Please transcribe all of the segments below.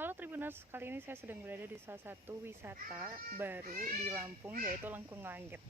Halo Tribuners, kali ini saya sedang berada di salah satu wisata baru di Lampung, yaitu Lengkung Langit.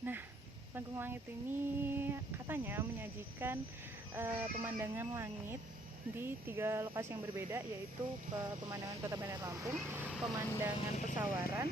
Nah, Lengkung Langit ini katanya menyajikan pemandangan langit di 3 lokasi yang berbeda, yaitu pemandangan Kota Bandar Lampung, pemandangan Pesawaran,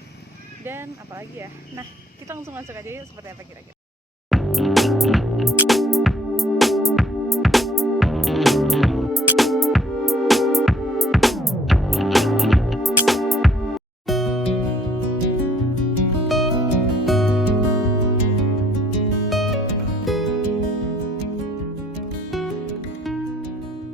dan apalagi ya. Nah, kita langsung masuk aja yuk, seperti apa kira-kira.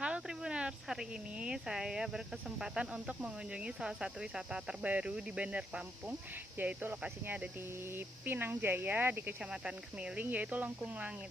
Halo Tribuners, hari ini saya berkesempatan untuk mengunjungi salah satu wisata terbaru di Bandar Lampung, yaitu lokasinya ada di Pinang Jaya, di Kecamatan Kemiling, yaitu Lengkung Langit.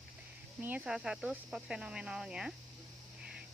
Ini salah satu spot fenomenalnya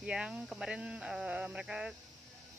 yang kemarin mereka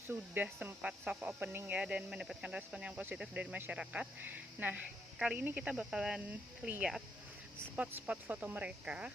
sudah sempat soft opening ya, dan mendapatkan respon yang positif dari masyarakat. Nah, kali ini kita bakalan lihat spot-spot foto mereka.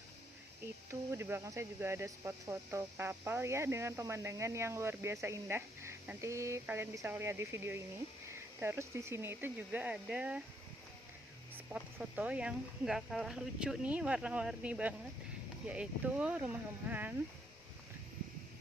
Itu di belakang saya juga ada spot foto kapal ya, dengan pemandangan yang luar biasa indah. Nanti kalian bisa lihat di video ini. Terus di sini itu juga ada spot foto yang nggak kalah lucu nih, warna-warni banget, yaitu rumah-rumahan.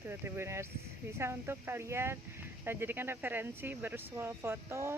Tuh Tribuners, bisa untuk kalian jadikan referensi bersuah foto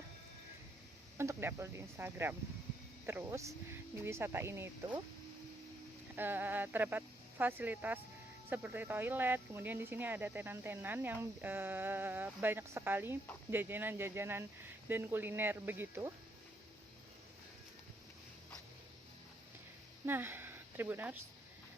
untuk diupload di Instagram. Terus di wisata ini tuh terdapat fasilitas seperti toilet, kemudian di sini ada tenan-tenan yang banyak sekali jajanan-jajanan dan kuliner begitu. Nah, Tribuners,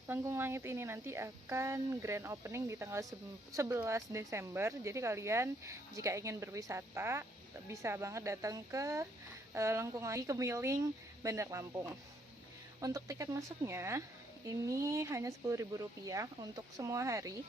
Lengkung Langit ini nanti akan grand opening di tanggal 11 Desember. Jadi kalian jika ingin berwisata bisa banget datang ke Lengkung Langit, Kemiling, Bandar Lampung. Untuk tiket masuknya ini hanya Rp10.000 untuk semua hari.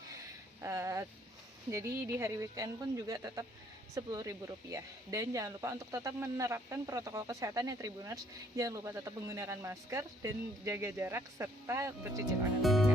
Jadi di hari weekend pun juga tetap Rp10.000. Dan jangan lupa untuk tetap menerapkan protokol kesehatan ya Tribuners. Jangan lupa tetap menggunakan masker dan jaga jarak serta bercuci tangan.